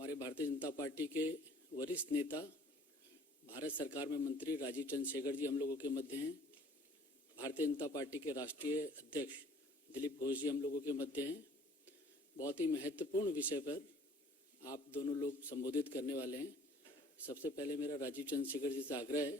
हमारे भारतीय जनता पार्टी के वरिष्ठ नेता, भारत सरकार में मंत्री राजीव चंद्रशेखर जी हम लोगों के मध्य हैं। भारतीय जनता पार्टी के राष्ट्रीय अध्यक्ष दिलीप घोष जी हम लोगों के मध्य हैं। बहुत ही महत्वपूर्ण विषय पर आप दोनों लोग संबोधित करने वाले हैं। सबसे पहले मेरा राजीव चंद्रशेखर जी से आग्रह है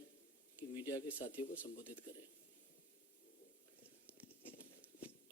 कि मीडिया के साथियों को संबोधित करें।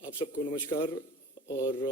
आप सबको नमस्कार और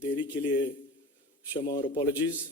देरी के लिए क्षमा और अपॉलॉजीज।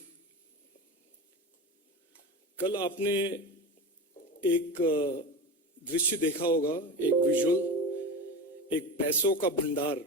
कल आपने एक दृश्य देखा होगा, एक विजुअल, एक पैसों का भंडार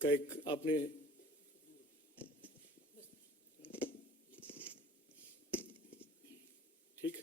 का एक आपने ठीक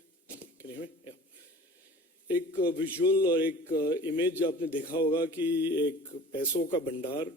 एक विजुअल और एक इमेज आपने देखा होगा कि एक पैसों का भंडार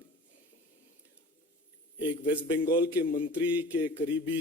एक वेस्ट बंगाल के मंत्री के करीबी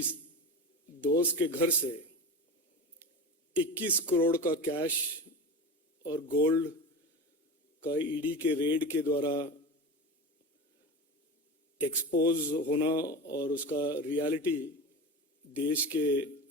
दोस्त के घर से 21 करोड़ का कैश और गोल्ड का ईडी के रेड के द्वारा एक्सपोज होना और उसका रियलिटी देश के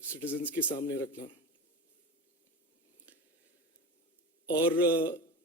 सिटीजन्स के सामने रखना। और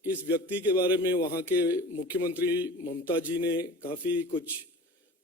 इस व्यक्ति के बारे में वहां के मुख्यमंत्री ममता जी ने काफी कुछ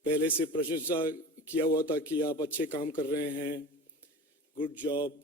पहले से प्रशंसा किया हुआ था कि आप अच्छे काम कर रहे हैं, गुड जॉब।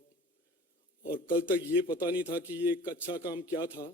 और कल तक ये पता नहीं था कि ये एक अच्छा काम क्या था,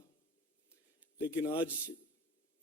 लेकिन आज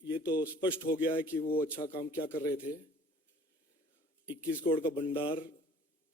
ये तो स्पष्ट हो गया है कि वो अच्छा काम क्या कर रहे थे। 21 करोड़ का भंडार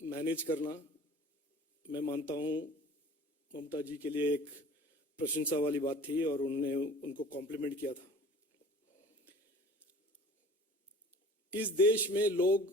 मैनेज करना, मैं मानता हूं ममता जी के लिए एक प्रशंसा वाली बात थी और उन्होंने उनको कॉम्प्लीमेंट किया था। इस देश में लोग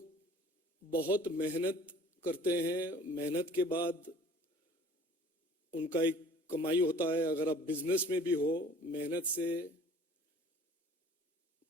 बहुत मेहनत करते हैं, मेहनत के बाद उनका एक कमाई होता है। अगर आप बिजनेस में भी हो, मेहनत से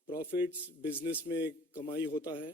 प्रॉफिट्स, बिजनेस में कमाई होता है।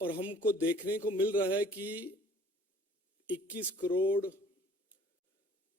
और हमको देखने को मिल रहा है कि 21 करोड़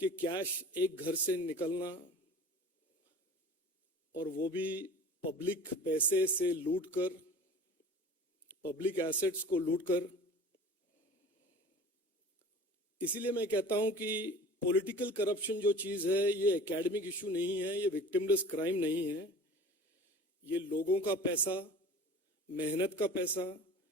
के कैश एक घर से निकलना, और वो भी पब्लिक पैसे से लूटकर, पब्लिक एसेट्स को लूटकर। इसीलिए मैं कहता हूं कि पॉलिटिकल करप्शन जो चीज है, ये एकेडमिक इशू नहीं है, ये विक्टिमलेस क्राइम नहीं है। ये लोगों का पैसा, मेहनत का पैसा,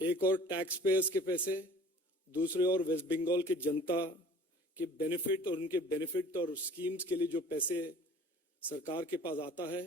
एक और टैक्स पेयर्स के पैसे, दूसरे और वेस्ट बंगाल के जनता के बेनिफिट और उनके बेनिफिट और स्कीम्स के लिए जो पैसे सरकार के पास आता है,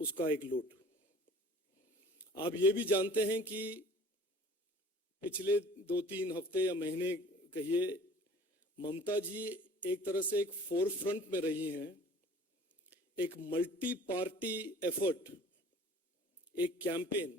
उसका एक लूट। आप ये भी जानते हैं कि पिछले 2-3 हफ्ते या महीने कहिए, ममता जी एक तरह से एक फोरफ्रंट में रही हैं। एक मल्टी पार्टी एफर्ट, एक campaign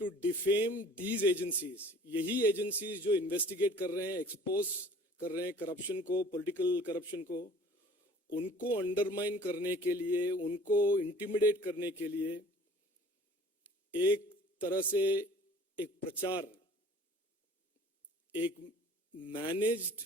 to defame these agencies. यही एजेंसीज जो इन्वेस्टिगेट कर रहे हैं, एक्सपोज कर रहे हैं करप्शन को, पॉलिटिकल करप्शन को, उनको अंडरमाइन करने के लिए, उनको इंटिमिडेट करने के लिए एक तरह से एक प्रचार, एक managed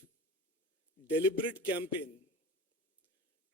deliberate campaign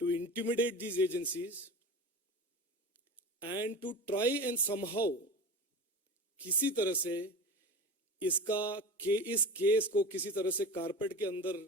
to intimidate these agencies and to try and somehow किसी तरह से इस केस को किसी तरह से कारपेट के अंदर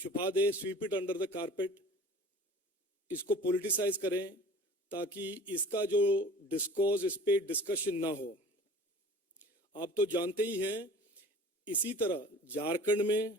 छुपा दे, sweep it under the carpet, इसको पॉलिटिसाइज करें ताकि इसका जो डिस्कोर्स, इस पे डिस्कशन ना हो। आप तो जानते ही हैं, इसी तरह झारखंड में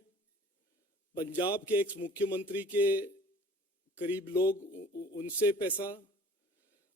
पंजाब के एक्स मुख्यमंत्री के करीब लोग, उनसे पैसा,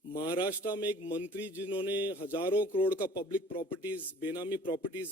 महाराष्ट्र में एक मंत्री जिन्होंने हजारों करोड़ का पब्लिक प्रॉपर्टीज, बेनामी प्रॉपर्टीज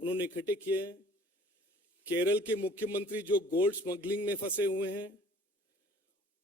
उन्होंने इकट्ठे किए हैं, केरल के मुख्यमंत्री जो गोल्ड स्मगलिंग में फंसे हुए हैं,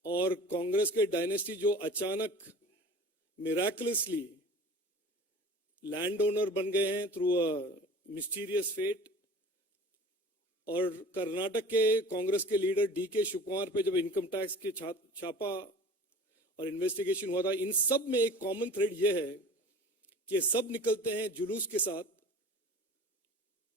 और कांग्रेस के डायनेस्टी जो अचानक मिराकुलसली लैंड ओनर बन गए हैं थ्रू अ मिस्टीरियस फेट, और कर्नाटक के कांग्रेस के लीडर डीके शिवकुमार पे जब इनकम टैक्स के छापा और इन्वेस्टिगेशन हुआ था, इन सब में एक कॉमन थ्रेड यह है कि सब निकलते हैं जुलूस के साथ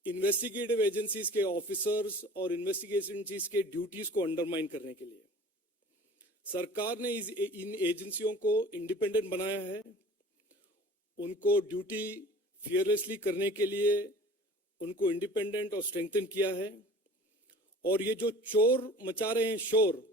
इन्वेस्टिगेटिव एजेंसीज के ऑफिसर्स और इन्वेस्टिगेशन एजेंसीज के ड्यूटीज को अंडरमाइन करने के लिए। सरकार ने इन एजेंसियों को इंडिपेंडेंट बनाया है उनको ड्यूटी फियरलेसली करने के लिए उनको इंडिपेंडेंट और स्ट्रेंथन किया है। और ये जो चोर मचा रहे हैं शोर,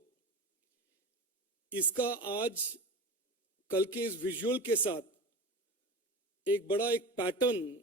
इसका आज कल के इस विजुअल के साथ एक बड़ा एक पैटर्न,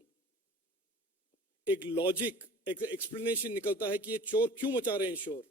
एक लॉजिक, एक एक्सप्लेनेशन निकलता है कि ये चोर क्यों मचा रहे हैं शोर।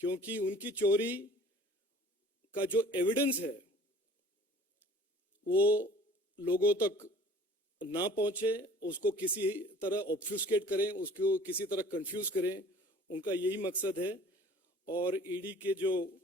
क्योंकि उनकी चोरी का जो एविडेंस है वो लोगों तक ना पहुंचे, उसको किसी तरह ऑब्फ्यूस्केट करें, उसको किसी तरह कंफ्यूज करें, उनका यही मकसद है। और ईडी के जो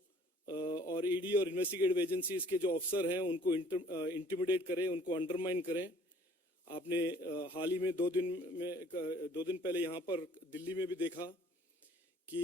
और ईडी और इन्वेस्टिगेटिव एजेंसीज के जो अफसर हैं उनको इंटिमिडेट करें, उनको अंडरमाइन करें। आपने हाल ही में 2 दिन पहले यहाँ पर दिल्ली में भी देखा कि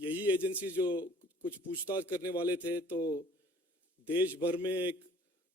यही एजेंसी जो कुछ पूछताछ करने वाले थे, तो देश भर में एक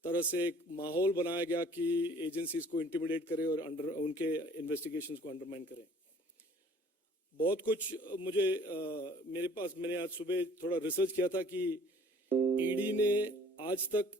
तरह से एक माहौल बनाया गया कि एजेंसीज को इंटिमिडेट करें और उनके इन्वेस्टिगेशंस को अंडरमाइन करें। बहुत कुछ मुझे मेरे पास, मैंने आज सुबह थोड़ा रिसर्च किया था कि ईडी ने आज तक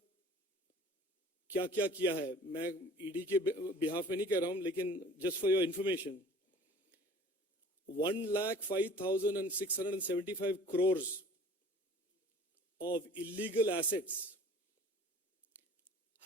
क्या क्या किया है। मैं ईडी के बिहाफ में नहीं कह रहा हूं, लेकिन just for your information, 1,05,675 crores of illegal assets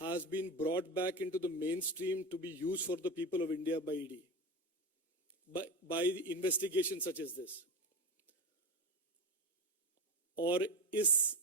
has been brought back into the mainstream to be used for the people of India by ED, by investigation such as this. और इस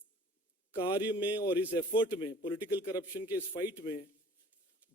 कार्य में और इस एफर्ट में, political corruption के इस fight में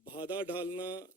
बाधा डालना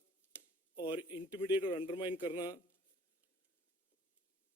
और इंटिमिडेट और अंडरमाइन करना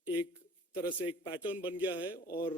एक तरह से एक पैटर्न बन गया है। और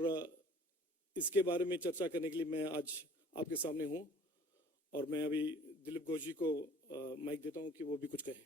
इसके बारे में चर्चा करने के लिए मैं आज आपके सामने हूं। और मैं अभी दिलीप घोष जी को माइक देता हूं कि वो भी कुछ कहें।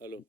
हेलो।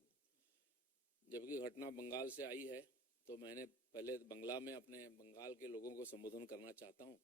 जबकि घटना बंगाल से आई है तो मैंने पहले बंगला में अपने बंगाल के लोगों को संबोधन करना चाहता हूं,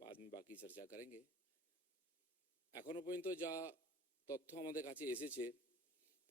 बाद में बाकी चर्चा करेंगे। এখনো পর্যন্ত যা তথ্য আমাদের কাছে এসেছে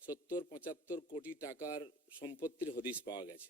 70-75 কোটি টাকার সম্পত্তির হদিশ পাওয়া গেছে।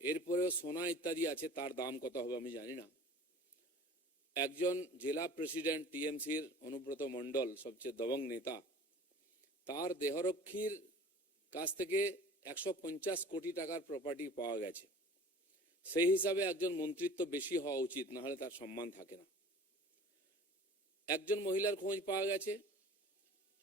এরপরেও সোনা ইত্যাদি আছে, তার দাম কত হবে আমি জানি না। একজন জেলা প্রেসিডেন্ট টিএমসির অনুব্রত মণ্ডল, সবচেয়ে দবং নেতা, তার দেহরক্ষীর কাছ থেকে 150 কোটি টাকার প্রপার্টি পাওয়া গেছে। সেই হিসাবে একজন মন্ত্রিত্ব বেশি হওয়া উচিত, না হলে তার সম্মান থাকে না। একজন মহিলার খোঁজ পাওয়া গেছে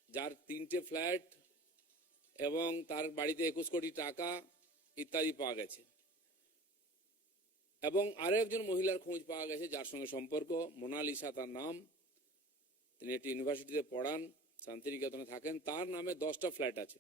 যার 3টে ফ্ল্যাট এবং তার বাড়িতে 21 কোটি টাকা ইত্যাদি পাওয়া গেছে। এবং আরো একজন মহিলার খোঁজ পাওয়া গেছে যার সঙ্গে সম্পর্ক, মোনালিসা তার নাম, তিনি একটি ইউনিভার্সিটিতে পড়ান, শান্তিনিকেতনে থাকেন, তার নামে 10টা ফ্ল্যাট আছে।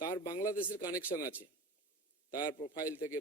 তার বাংলাদেশের কানেকশন আছে তার প্রোফাইল থেকে,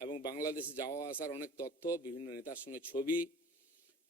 এবং বাংলাদেশে যাওয়া আসার অনেক তথ্য, বিভিন্ন নেতার সঙ্গে ছবি,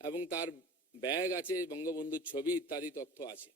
এবং তার ব্যাগ আছে, বঙ্গবন্ধুর ছবি ইত্যাদি তথ্য আছে।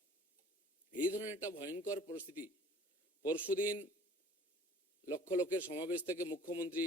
এই ধরনের একটা ভয়ঙ্কর পরিস্থিতি। পরশুদিন লক্ষ লোকের সমাবেশ থেকে মুখ্যমন্ত্রী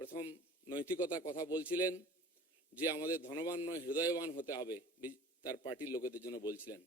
প্রথম নৈতিকতার কথা বলছিলেন যে আমাদের ধনবান নয় হৃদয়বান হতে হবে, তার পার্টির লোকেদের জন্য বলছিলেন।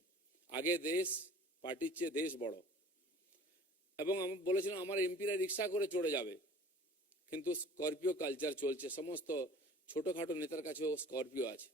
আগে দেশ, পার্টির চেয়ে দেশ বড়। এবং আমি বলেছিলাম আমার এমপিরা রিক্সা করে চড়ে যাবে, কিন্তু স্করপিও কালচার চলছে। সমস্ত ছোটখাটো নেতার কাছেও স্করপিও আছে।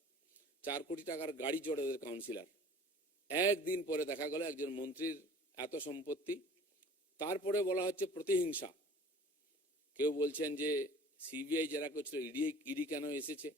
4 কোটি টাকার গাড়ি চড়ে ওদের কাউন্সিলর। একদিন পরে দেখা গেল একজন মন্ত্রীর এত সম্পত্তি। তারপরে বলা হচ্ছে প্রতিহিংসা। কেউ বলছেন যে সিবিআই যারা করছিল ইডি কেন এসেছে,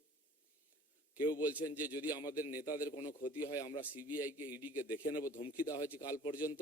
কেউ বলছেন যে যদি আমাদের নেতাদের কোনো ক্ষতি হয় আমরা সিবিআইকে ইডিকে দেখে নেব, ধমকি দেওয়া হয়েছে কাল পর্যন্ত।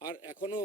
আর এখনো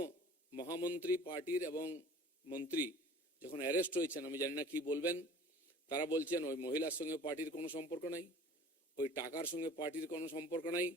মহামন্ত্রী পার্টির এবং মন্ত্রী যখন অ্যারেস্ট হয়েছেন, আমি জানি না কি বলবেন, তারা বলছেন ওই মহিলার সঙ্গে পার্টির কোনো সম্পর্ক নাই, ওই টাকার সঙ্গে পার্টির কোনো সম্পর্ক নাই,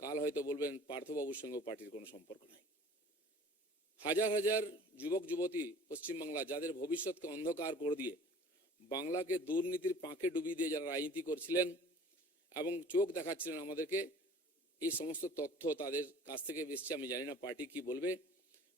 কাল হয়তো বলবেন পার্থবাবুর সঙ্গে পার্টির কোনো সম্পর্ক নাই। হাজার হাজার যুবক যুবতী পশ্চিমবাংলা যাদের ভবিষ্যৎকে অন্ধকার করে দিয়ে, বাংলাকে দুর্নীতির পাঁকে ডুবিয়ে দিয়ে যারা রাজনীতি করছিলেন এবং চোখ দেখাচ্ছিলেন আমাদেরকে, এই সমস্ত তথ্য তাদের কাছ থেকে এসেছে। আমি জানি না পার্টি কি বলবে।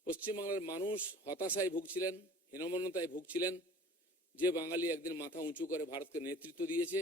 পশ্চিমবাংলার মানুষ হতাশায় ভুগছিলেন, হীনমন্যতায় ভুগছিলেন। যে বাঙালি একদিন মাথা উঁচু করে ভারতকে নেতৃত্ব দিয়েছে,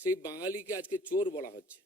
সেই বাঙালিকে আজকে চোর বলা হচ্ছে।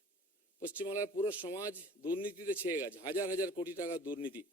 পশ্চিমবাংলার পুরো সমাজ দুর্নীতিতে ছেয়ে গেছে, হাজার হাজার কোটি টাকার দুর্নীতি।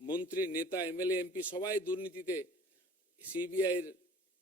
মন্ত্রী, নেতা, এমএলএ, এমপি সবাই দুর্নীতিতে সিবিআইয়ের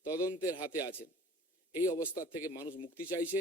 তদন্তের হাতে আছেন। এই অবস্থা থেকে মানুষ মুক্তি চাইছে।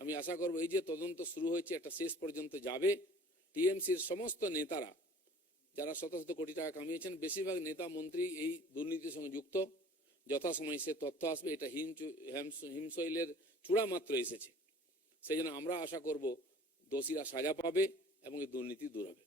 আমি আশা করব এই যে তদন্ত শুরু হয়েছে একটা শেষ পর্যন্ত যাবে। টিএমসির সমস্ত নেতারা যারা শত শত কোটি টাকা কামিয়েছেন, বেশিরভাগ নেতা মন্ত্রী এই দুর্নীতির সঙ্গে যুক্ত। যথাসময়ে সে তথ্য আসবে। এটা হিমশৈলের চূড়া মাত্র এসেছে। সেই জন্য আমরা আশা করব দোষীরা সাজা পাবে এবং এই দুর্নীতি দূর হবে।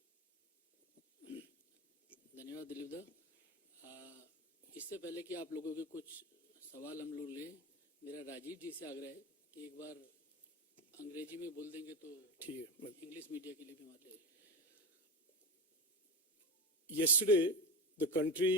धन्यवाद दिलीप दा। इससे पहले कि आप लोगों के कुछ सवाल हम लोग लें, मेरा राजीव जी से आग्रह है कि एक बार अंग्रेजी में बोल देंगे तो ठीक है। इंग्लिश मीडिया के लिए भी मान ले। Yesterday, the country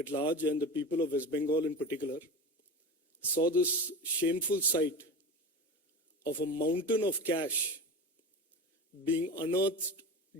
at large and the people of West Bengal in particular saw this shameful sight of a mountain of cash being unearthed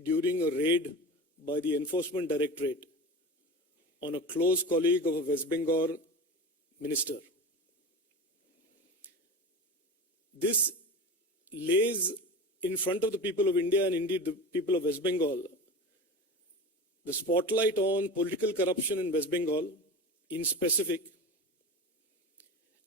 during a raid by the Enforcement Directorate on a close colleague of a West Bengal minister. This lays in front of the people of India and indeed the people of West Bengal the spotlight on political corruption in West Bengal in specific,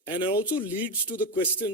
and also leads to the question,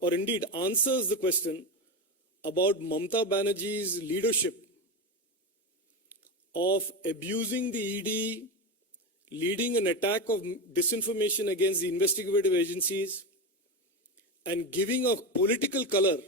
or indeed answers the question, about Mamata Banerjee's leadership of abusing the ED, leading an attack of disinformation against the investigative agencies, and giving a political color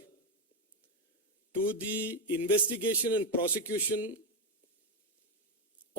to the investigation and prosecution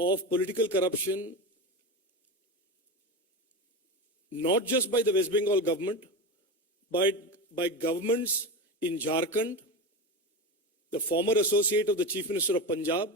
of political corruption, not just by the West Bengal government, but by governments in Jharkhand, the former associate of the Chief Minister of Punjab,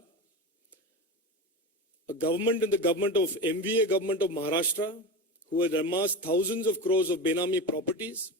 a government in the government of MVA government of Maharashtra, who had amassed thousands of crores of Benami properties,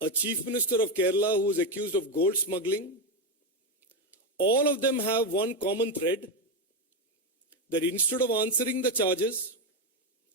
a Chief Minister of Kerala who is accused of gold smuggling. All of them have one common thread, that instead of answering the charges,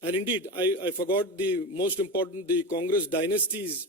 and indeed, I forgot the most important, the Congress dynasty's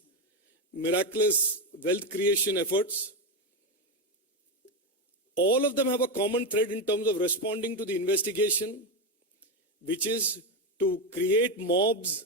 miraculous wealth creation efforts, all of them have a common thread in terms of responding to the investigation, which is to create mobs,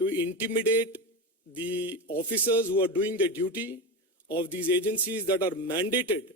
to intimidate the officers who are doing their duty of these agencies that are mandated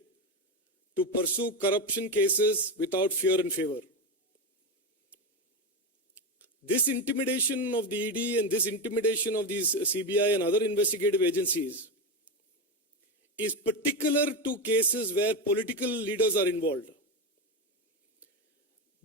to pursue corruption cases without fear and favor. This intimidation of the ED and this intimidation of these CBI and other investigative agencies is particular to cases where political leaders are involved.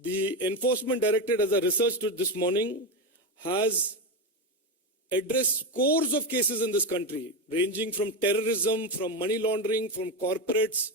The Enforcement Directorate, as I researched it this morning, has addressed scores of cases in this country, ranging from terrorism, from money laundering, from corporates,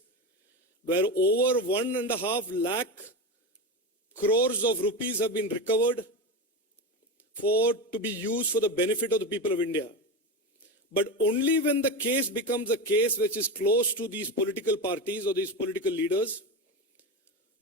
where over 1.5 lakh crores of rupees have been recovered to be used for the benefit of the people of India. But only when the case becomes a case which is close to these political parties or these political leaders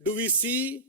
do we see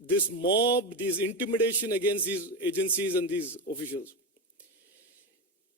this mob, this intimidation against these agencies and these officials.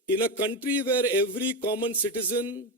In a country where every common citizen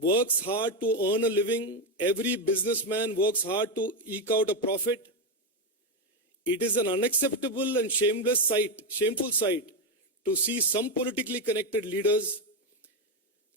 works hard to earn a living, every businessman works hard to eke out a profit, it is an unacceptable and shameful sight to see some politically connected leaders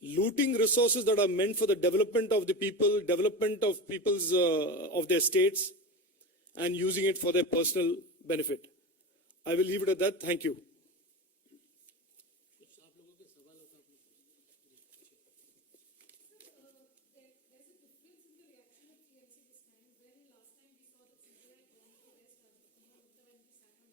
looting resources that are meant for the development of the people, development of people's of their states, and using it for their personal benefit. I will leave it at that. Thank you.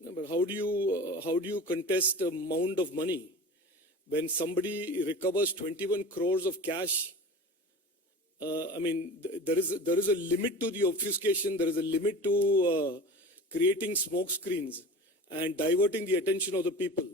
No, but how do you contest a mound of money when somebody recovers 21 crores of cash? I mean, there is a limit to the obfuscation. There is a limit to creating smoke screens and diverting the attention of the people.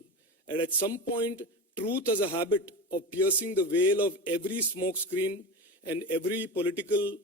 And at some point, truth has a habit of piercing the veil of every smoke screen and every political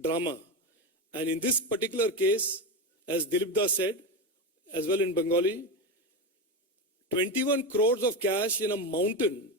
drama. And in this particular case, as Dilip Das said, as well in Bengali, 21 crores of cash in a mountain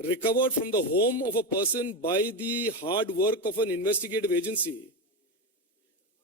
recovered from the home of a person by the hard work of an investigative agency,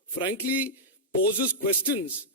frankly, poses questions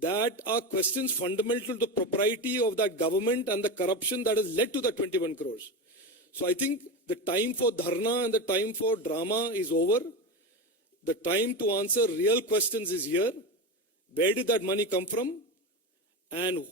that are questions fundamental to the propriety of that government and the corruption that has led to that 21 crores. So I think the time for dharna and the time for drama is over. The time to answer real questions is here. Where did that money come from? And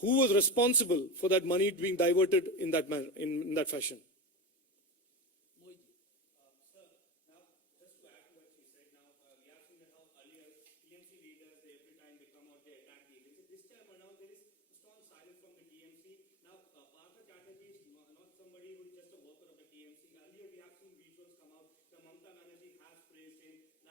who was responsible for that money being diverted in that manner, in that fashion?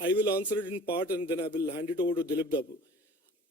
I will answer it in part and then I will hand it over to Dilip Dabu.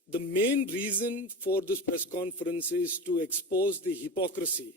The main reason for this press conference is to expose the hypocrisy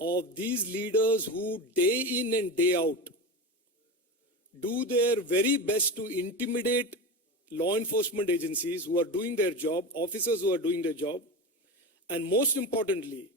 of these leaders who day in and day out do their very best to intimidate law enforcement agencies who are doing their job, officers who are doing their job, and most importantly,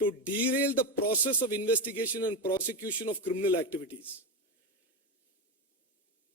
to derail the process of investigation and prosecution of criminal activities.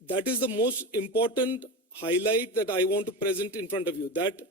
That is the most important highlight that I want to present in front of you, that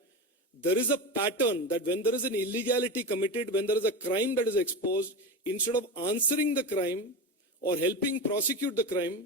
there is a pattern that when there is an illegality committed, when there is a crime that is exposed, instead of answering the crime or helping prosecute the crime,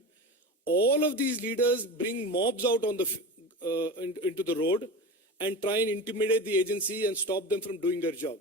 all of these leaders bring mobs out on into the road and try and intimidate the agency and stop them from doing their job.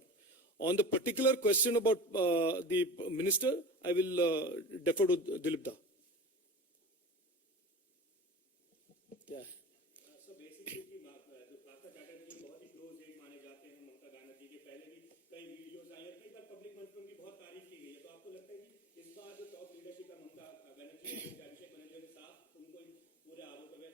On the particular question about the minister, I will defer to Dilip Da.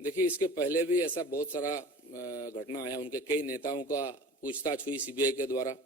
देखिए, इसके पहले भी ऐसा बहुत सारा घटना आया, उनके कई नेताओं का पूछताछ हुई सीबीआई के द्वारा।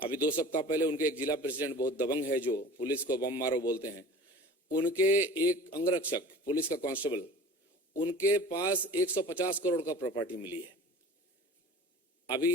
अभी 2 सप्ताह पहले उनके एक जिला प्रेसिडेंट बहुत दबंग है, जो पुलिस को बम मारो बोलते हैं, उनके एक अंगरक्षक पुलिस का कांस्टेबल, उनके पास 150 करोड़ का प्रॉपर्टी मिली है। अभी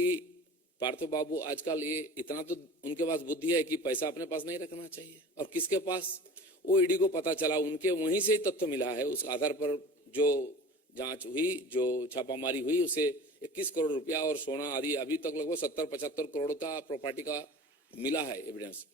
पार्थो बाबू आजकल ये इतना तो उनके पास बुद्धि है कि पैसा अपने पास नहीं रखना चाहिए, और किसके पास, वो ईडी को पता चला, उनके वहीं से ही तथ्य मिला है। उस आधार पर जो जांच हुई, जो छापामारी हुई, उसे 21 करोड़ रुपया और सोना आदि अभी तक लगभग 70-75 करोड़ का प्रॉपर्टी का मिला है एविडेंस।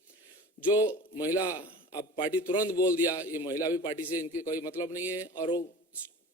जो महिला, अब पार्टी तुरंत बोल दिया ये महिला भी पार्टी से इनके कोई मतलब नहीं है, और वो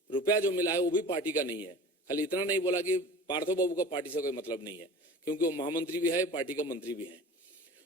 रुपया जो मिला है वो भी पार्टी का नहीं है। खाली इतना नहीं बोला कि पार्थो बाबू का पार्टी से कोई मतलब नहीं है, क्योंकि वो महामंत्री भी है, पार्टी का मंत्री भी है।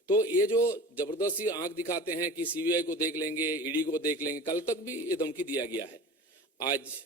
तो ये जो जबरदस्ती आंख दिखाते हैं कि सीबीआई को देख लेंगे, ईडी को देख लेंगे, कल तक भी ये धमकी दिया गया है। आज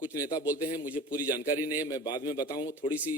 कुछ नेता बोलते हैं मुझे पूरी जानकारी नहीं है, मैं बाद में बताऊं, थोड़ी सी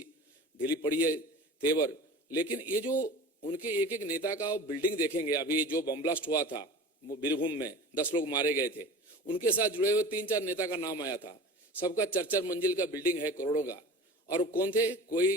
ढीली पड़ी है तेवर। लेकिन ये जो उनके एक एक नेता का बिल्डिंग देखेंगे, अभी जो बम ब्लास्ट हुआ था बीरभूम में 10 लोग मारे गए थे, उनके साथ जुड़े हुए 3-4 नेता का नाम आया था। सबका 4-4 मंजिल का बिल्डिंग है करोड़ों का। और कौन थे? कोई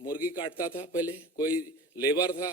मुर्गी काटता था पहले, कोई लेबर था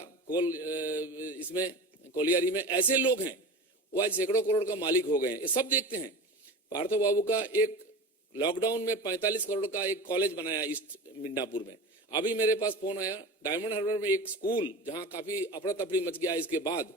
इसमें कोलियारी में, ऐसे लोग हैं वो आज सैकड़ों करोड़ का मालिक हो गए हैं। ये सब देखते हैं। पार्थो बाबू का एक लॉकडाउन में 45 करोड़ का एक कॉलेज बनाया ईस्ट मिदनापुर में। अभी मेरे पास फोन आया, डायमंड हार्बर में एक स्कूल जहां काफी अफरा तफरी मच गया, इसके बाद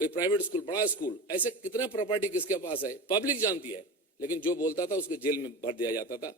कोई प्राइवेट स्कूल, बड़ा स्कूल, ऐसे कितना प्रॉपर्टी किसके पास है पब्लिक जानती है। लेकिन जो बोलता था उसको जेल में भर दिया जाता था।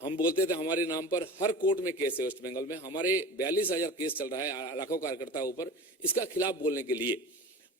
हम बोलते थे हमारे नाम पर हर कोर्ट में केस है वेस्ट बंगाल में, हमारे 42,000 केस चल रहा है लाखों कार्यकर्ताओं पर इसका खिलाफ बोलने के लिए।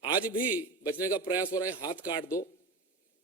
आज भी बचने का प्रयास हो रहा है, हाथ काट दो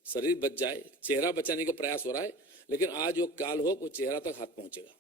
शरीर बच जाए, चेहरा बचाने का प्रयास हो रहा है, लेकिन आज जो काल हो वो चेहरा तक हाथ पहुंचेगा।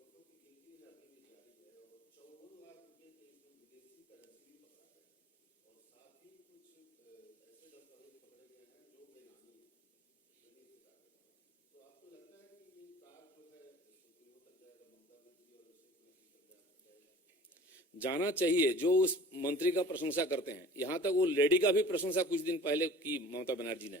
जाना चाहिए जो उस मंत्री का प्रशंसा करते हैं। यहां तक वो लेडी का भी प्रशंसा कुछ दिन पहले की ममता बनर्जी ने।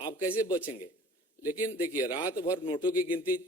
आप कैसे बचेंगे? लेकिन देखिए, रात भर नोटों की गिनती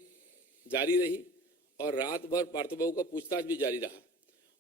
जारी रही और रात भर पार्थबाबू का पूछताछ भी जारी रहा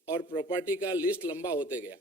और प्रॉपर्टी का लिस्ट लंबा होते गया।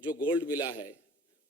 जो गोल्ड मिला है,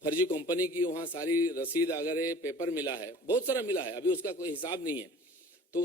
फर्जी कंपनी की वहां सारी रसीद वगैरह पेपर मिला है, बहुत सारा मिला है, अभी उसका कोई हिसाब नहीं है। तो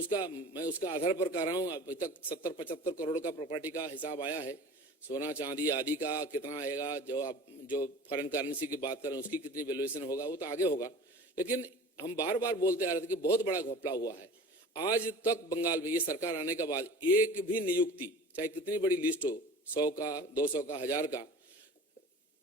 मैं उसका आधार पर कह रहा हूं, अभी तक 70-75 करोड़ का प्रॉपर्टी का हिसाब आया है। सोना चांदी आदि का कितना आएगा, जो फॉरेन करेंसी की बात करें उसकी कितनी वैल्यूएशन होगा, वो तो आगे होगा। लेकिन हम बार बार बोलते आ रहे थे कि बहुत बड़ा घपला हुआ है। आज तक बंगाल में ये सरकार आने के बाद एक भी नियुक्ति, चाहे कितनी बड़ी लिस्ट हो, 100 का, 200 का, 1000 का,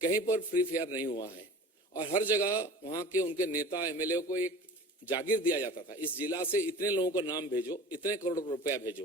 कहीं पर फ्री फेयर नहीं हुआ है। और हर जगह वहां के उनके नेता एमएलए को एक जागीर दिया जाता था, इस जिला से इतने लोगों का नाम भेजो, इतने करोड़ रुपया भेजो,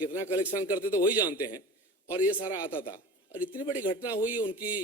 कितना कलेक्शन करते तो वही जानते हैं, और ये सारा आता था। और इतनी बड़ी घटना हुई उनकी,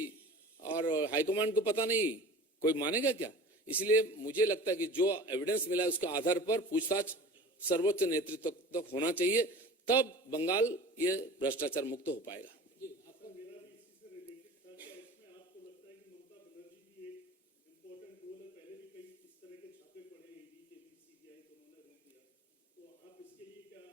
और हाईकमांड को पता नहीं, कोई मानेगा क्या? इसलिए मुझे लगता है कि जो एविडेंस मिला है उसके आधार पर पूछताछ सर्वोच्च नेतृत्व तक होना चाहिए, तब बंगाल ये भ्रष्टाचार मुक्त हो पाएगा।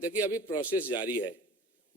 देखिए, अभी प्रोसेस जारी है,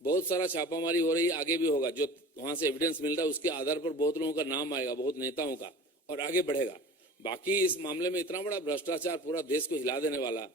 बहुत सारा छापामारी हो रही है, आगे भी होगा। जो वहां से एविडेंस मिल रहा है उसके आधार पर बहुत लोगों का नाम आएगा, बहुत नेताओं का, और आगे बढ़ेगा। बाकी इस मामले में इतना बड़ा भ्रष्टाचार पूरा देश को हिला देने वाला,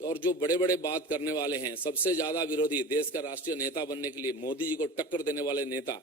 और जो बड़े बड़े बात करने वाले हैं, सबसे ज्यादा विरोधी, देश का राष्ट्रीय नेता बनने के लिए मोदी जी को टक्कर देने वाले नेता,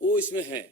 वो इसमें है।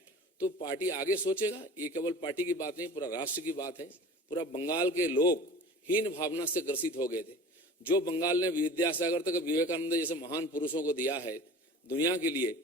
तो पार्टी आगे सोचेगा। ये केवल पार्टी की बात नहीं, पूरा राष्ट्र की बात है। पूरा बंगाल के लोग हीन भावना से ग्रसित हो गए थे। जो बंगाल ने विद्यासागर तक विवेकानंद जैसे महान पुरुषों को दिया है दुनिया के लिए,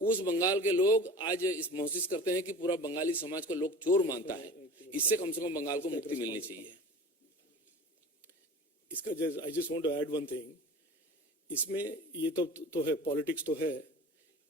उस बंगाल के लोग आज इस महसूस करते हैं कि पूरा बंगाली समाज को लोग चोर मानता है। इससे कम से कम बंगाल को मुक्ति मिलनी चाहिए। इसका I just want to add one thing. इसमें ये तो है, पॉलिटिक्स तो है।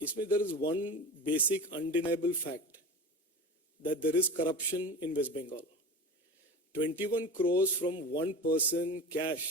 इसमें there is one basic undeniable fact that there is corruption in West Bengal. 21 crores from one person cash.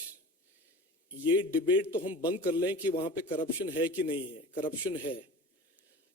ये डिबेट तो हम बंद कर लें कि वहां पे करप्शन है कि नहीं है। करप्शन है।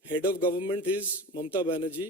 Head of government is Mamata Banerjee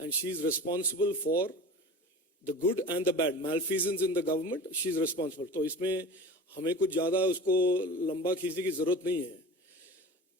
and she is responsible for the good and the bad. Malfeasance in the government, she is responsible. तो इसमें हमें कुछ ज्यादा उसको लंबा खींचने की जरूरत नहीं है।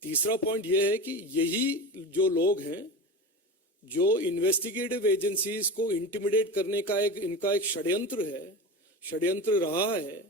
तीसरा पॉइंट यह है कि यही जो लोग हैं जो इन्वेस्टिगेटिव एजेंसीज को इंटिमिडेट करने का इनका एक षड्यंत्र है, षड्यंत्र रहा है,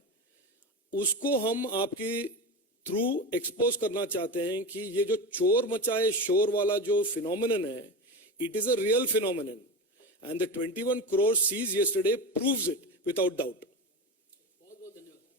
उसको हम आपके थ्रू एक्सपोज करना चाहते हैं कि ये जो चोर मचाए शोर वाला जो फिनोमिनन है, it is a real phenomenon and the 21 crores seized yesterday proves it without doubt.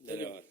धन्यवाद।